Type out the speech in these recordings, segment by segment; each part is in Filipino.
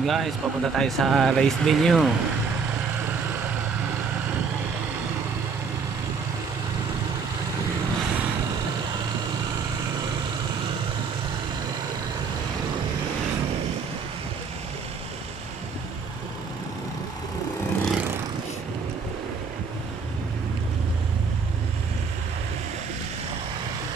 Guys, papunta tayo sa race venue.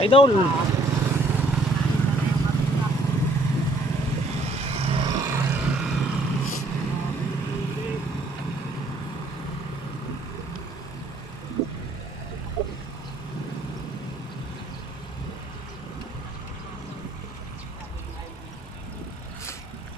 Idol.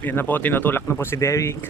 Yan na po, tinutulak na po si Derek.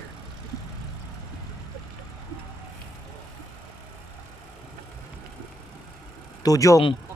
Tujong.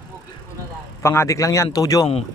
Pangadik lang yan, Tujong.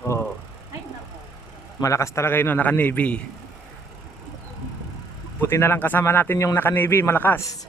Oh. Malakas talaga yun, naka-navy. Buti na lang kasama natin yung naka-navy, malakas.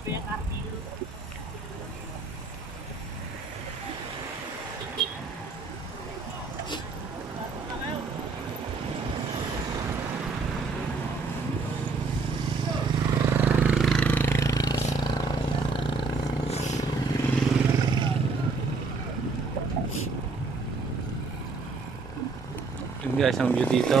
Yun guys, ang view dito.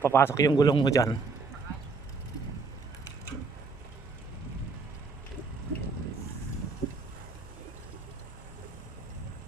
Papasok yung gulong mo dyan.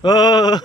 Oh!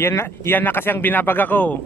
yan na kasi ang binabaga ko.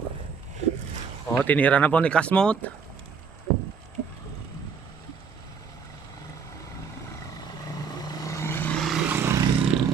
Oh, tinira na po ni Kasmot.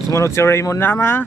Sumunod si Raymond Nama.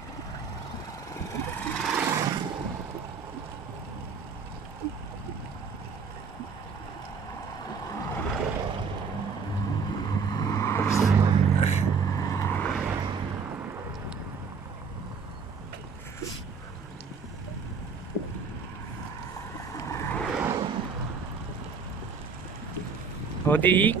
Odik.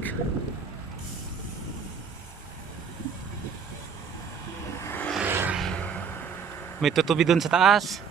May tutubi doon sa taas.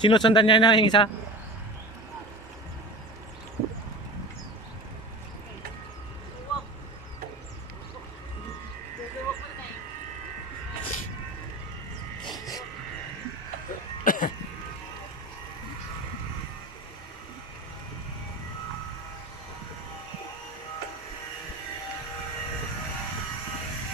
Sinusundan niya na yung isa.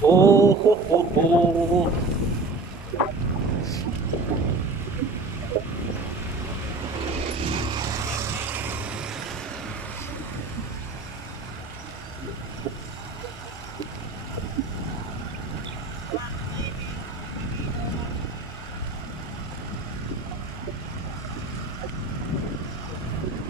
Oh, ho, ho, ho.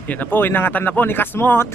Yan na po, inangatan na po ni Kasmot.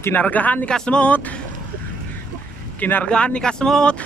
Kinargahan ni Kasmot. Kinargahan ni Kasmot.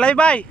Flyby.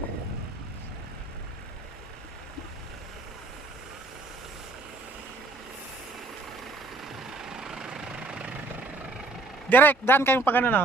Direct, daan kayong pag ano na.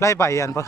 Flyby yan po.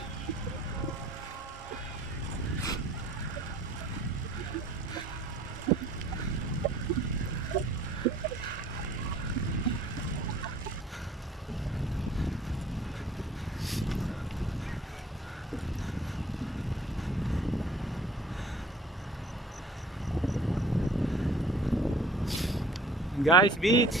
Guys, beach.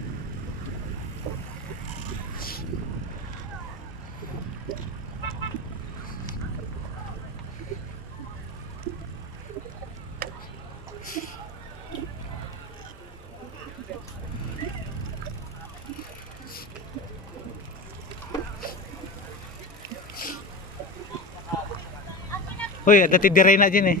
Uy, ada tidiray na dyan eh.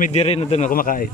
May diray na doon ako kumakain.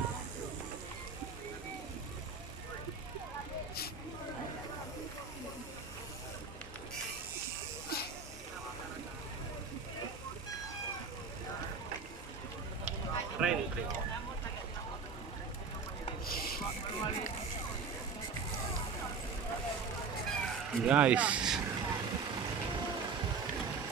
Guys,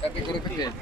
Kategori kecil.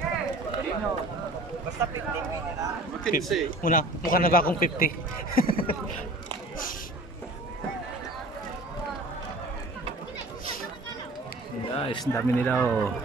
Basta 50 pwede na. Makin sih. mukha na ba akong 50? Guys, ang dami nila oh.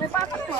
May patak mo.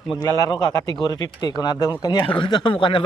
Maglalaro ka category 50 kung nado kanya ako to mukha na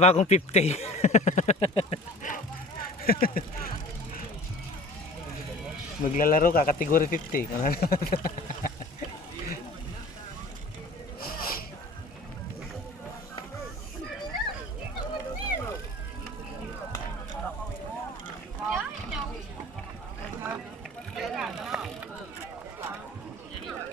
ba akong 50. Maglalaro ka category 50 kung nado.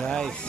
Guys,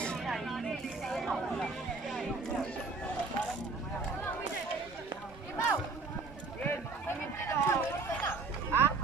Ha?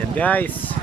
Yan guys.